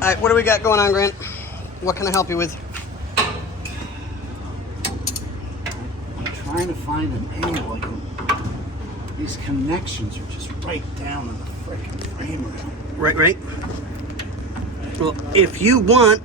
right, what do we got going on, Grant? What can I help you with? I'm trying to find an angle. These connections are just right down in the freaking frame rail. Right. Well, if you want,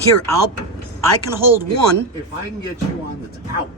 here, I can hold one. If I can get you on the out.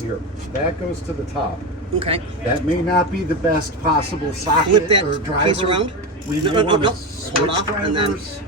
Here, that goes to the top. Okay. That may not be the best possible socket Flip that or driver. piece around. We No. want to Hold switch off, and drivers.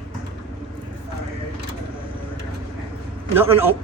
No. Oh,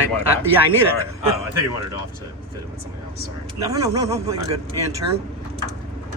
you want it back? Yeah, I need Sorry. it. Oh, I thought you wanted it off to fit it with something else. Sorry. No, you're good. And turn.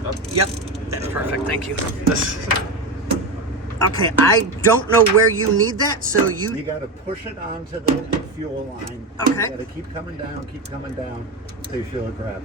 Up. Yep, that's perfect. Thank you. Okay, I don't know where you need that, so You got to push it onto the fuel line. Okay. You got to keep coming down until you feel it grab.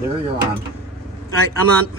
There, you're on. All right, I'm on.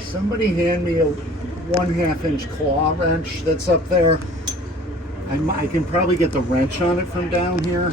Somebody hand me a 1/2 inch claw wrench that's up there. I can probably get the wrench on it from down here.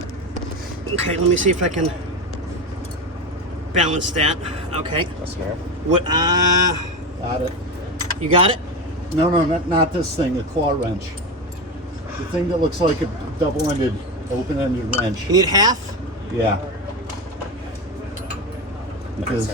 Okay, let me see if I can balance that. Okay. That's enough. What? Got it. You got it? No, not this thing, the claw wrench. The thing that looks like a double-ended, open-ended wrench. You need half? Yeah. Because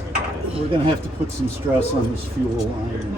we're going to have to put some stress on this fuel line.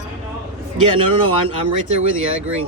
Yeah, no. I'm right there with you. I agree.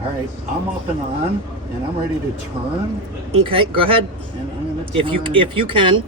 All right, I'm up and on, and I'm ready to turn. Okay, go ahead. And I'm going to turn If you can.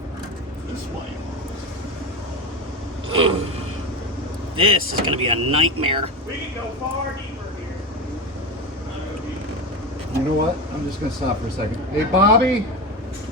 this way. This is going to be a nightmare. We can go far deeper here. You know what? I'm just going to stop for a second. Hey, Bobby,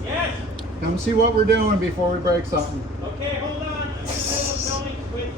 Yes. come see what we're doing before we break something. Okay, hold on. I'm filming with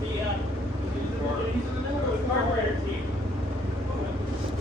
the carburetor team.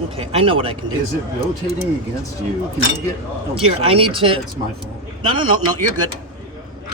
Okay, I know what I can do. Is it rotating against you? Can you get... Oh, Here, I need to- That's my fault. No, you're good.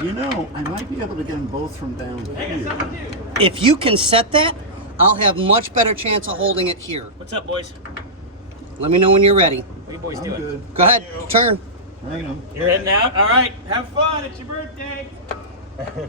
You know, I might be able to get them both from down here. If you can set that, I'll have much better chance of holding it here. What's up, boys? Let me know when you're ready. What are you boys I'm doing? good. Go ahead, turn. Hang on. You're heading out? All right. Have fun. It's your birthday.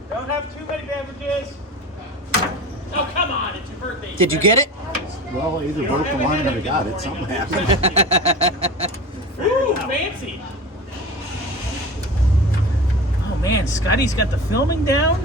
Don't have too many beverages. Oh, come on. It's your birthday. Did you get it? Well, I either broke the line or I got it. Something happened. Ooh, fancy. Oh, man. Scotty's got the filming down.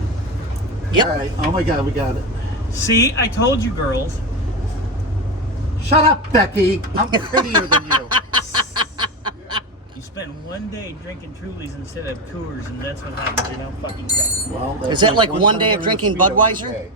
Yep. All right. Oh, my God, we got it. See, I told you, girls. Shut up, Becky. I'm prettier than you. You spent one day drinking Trulies instead of Coors, and that's what happens. You're now fucking fat. Well, that's Is that like one time day of we're in a drinking speedo Budweiser? day.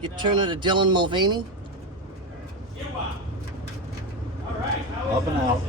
You turn it to Dylan Mulvaney. Up and out.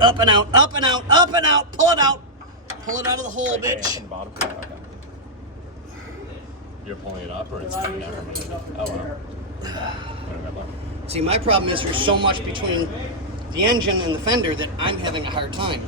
Up and out, up and out, up and out. Pull it out. Pull it out of the hole, bitch. From the bottom? Okay. You're pulling it up, or it's coming down? Oh, wow. See, my problem is there's so much between the engine and the fender that I'm having a hard time.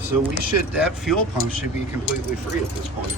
So that fuel pump should be completely free at this point.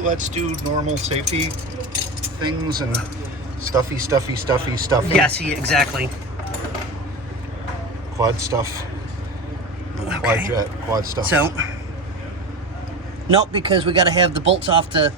Let's do normal safety things and stuffy. Yes, exactly. Quad stuff. Okay. Quad stuff. So, nope, because we got to have the bolts off the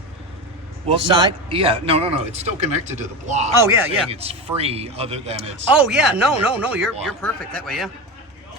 side. No. It's still connected to the block. Oh, yeah, I'm saying yeah. It's free other than it's... Oh yeah, no. connected to the You're block. perfect that way, yeah.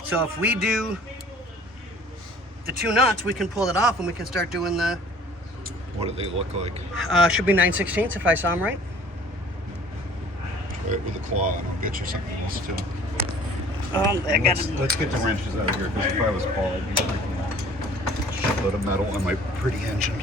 So if we do the two nuts, we can pull it off and we can start doing the. What do they look like? Should be 9/16 if I saw them right. Try it with a claw and I'll get you something else too. I got it. Let's get the wrenches out of here because if I was Paul, I'd be freaking a shitload of metal on my pretty engine.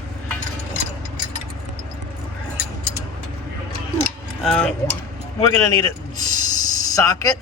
We're gonna need a socket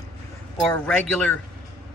or a regular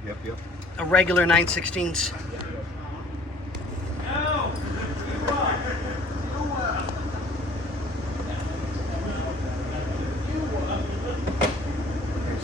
Yep. 9/16.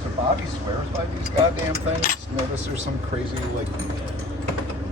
So Bobby swears by these goddamn things. Notice there's some crazy like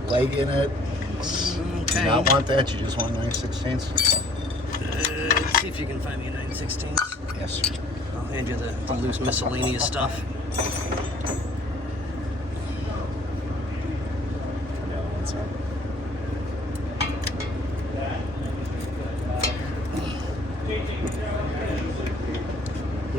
leg in it. You do not want that. You just want 9/16. See if you can find me a 9/16. Yes. I'll hand you the loose miscellaneous stuff.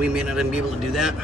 we may not even be able to do that.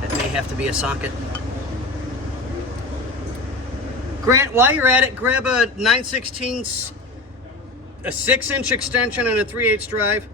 That may have to be a socket. Grant, while you're at it, grab a 9/16, a 6-inch extension and a 3/8 drive.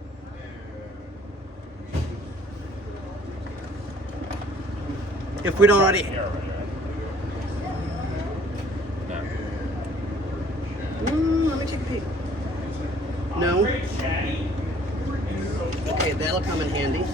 If we don't already... let me take a peek. No. Okay, that'll come in handy.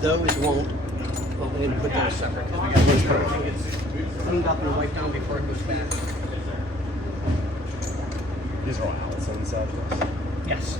Those won't. Well, we need to put those separate. Cleaned up and wiped down before it goes back. These are all Allison's address. Yes.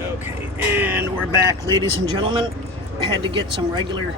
Okay, and we're back, ladies and gentlemen. Had to get some regular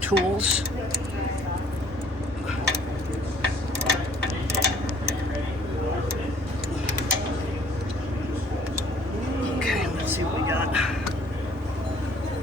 tools. Okay, let's see what we got.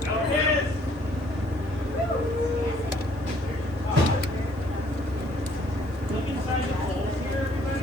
All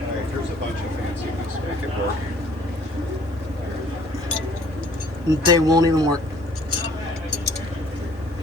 right, here's a bunch of fancy ones. Make it work. They won't even work.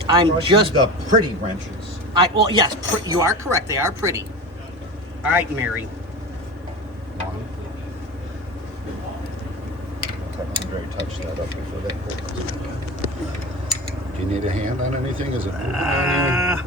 I'm just... the pretty wrenches. Well, yes, you are correct. They are pretty. All right, Mary. One. Have Andre touch that up before that bolt. Do you need a hand on anything? Is it moving on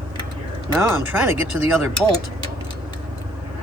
No, I'm trying to get to the other bolt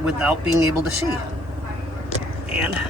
without being able to see. And... you?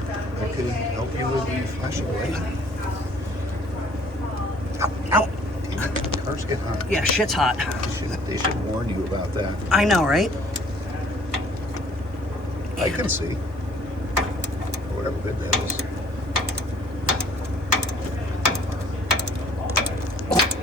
I could help you with the flashing light. Ow. Cars get hot. Yeah, shit's hot. They should warn you about that. I know, right? I can see. Whatever good that is.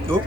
Oop.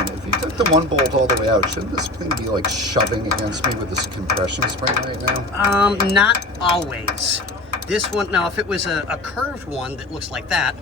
If you took the one bolt all the way out, shouldn't this thing be like shoving against me with this compression spring right now? Not always. This one, now if it was a curved one that looks like that,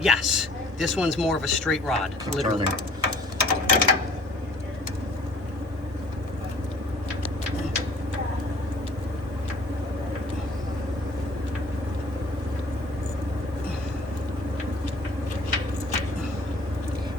yes. This one's more of a straight rod, literally.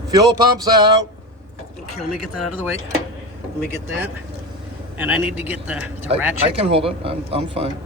Fuel pump's out. Okay, let me get that out of the way. Let me get that. And I need to get the ratchet. I can hold it. I'm fine.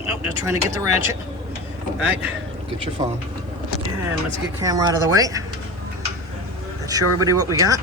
Nope, just trying to get the ratchet. All right. Get your phone. And let's get camera out of the way. Let's show everybody what we got.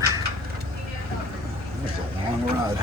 That's a long rod.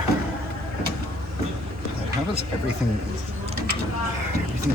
How does everything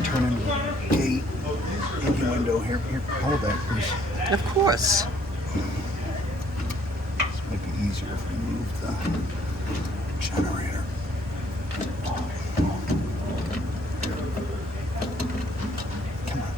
turn into a gate innuendo here? Here, hold that, please. Of course. This might be easier if we move the generator. Come on.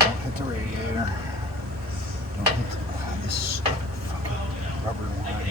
Don't hit the radiator. Don't hit this fucking rubber line.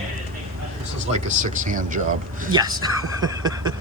This is like a 6-hand job. Yes. I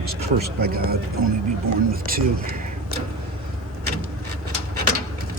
was cursed by God to only be born with 2.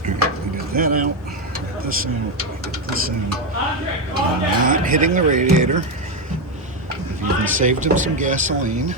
Alright, we got that out. Get this in. Get this in. Not hitting the radiator. I've even saved him some gasoline.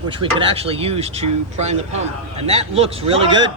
Which we could actually use to prime the pump. And that looks really good.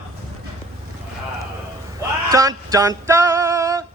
Dun, dun, dun!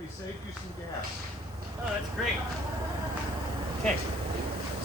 We saved you some gas. Oh, that's great.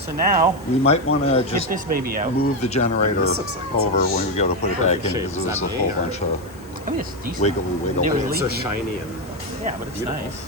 So now, We might want to get just this baby out. move the generator This looks like it's over when we go to put it back in shape. because It's there's a not whole made, bunch of I mean, it's decent. wiggly It was wiggly. It's so leaky. shiny and Yeah, but it's nice.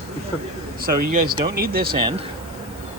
So you guys don't need this end.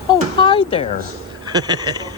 Oh, hi there.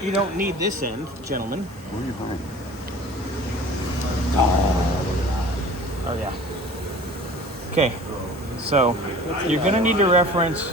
You don't need this end, gentlemen. What are you buying? Oh, yeah. Okay, so you're going to need to reference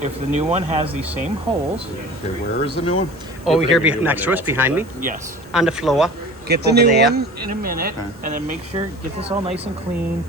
if the new one has these same holes. Okay, where is the new one? Over here next to us, behind me, Yes. on the floor. Get the Over new there. one in a minute, Okay. and then make sure, get this all nice and clean.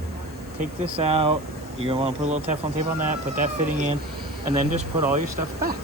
Take this out. You're going to want to put a little Teflon tape on that, put that fitting in, and then just put all your stuff back.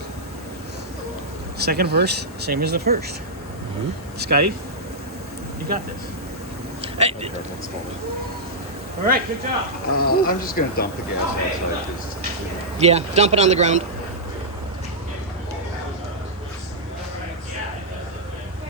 Second verse, same as the first. Scotty, you got this. perfect for me. All right, good job. I'm just going to dump the gas outside. Yeah, dump it on the ground.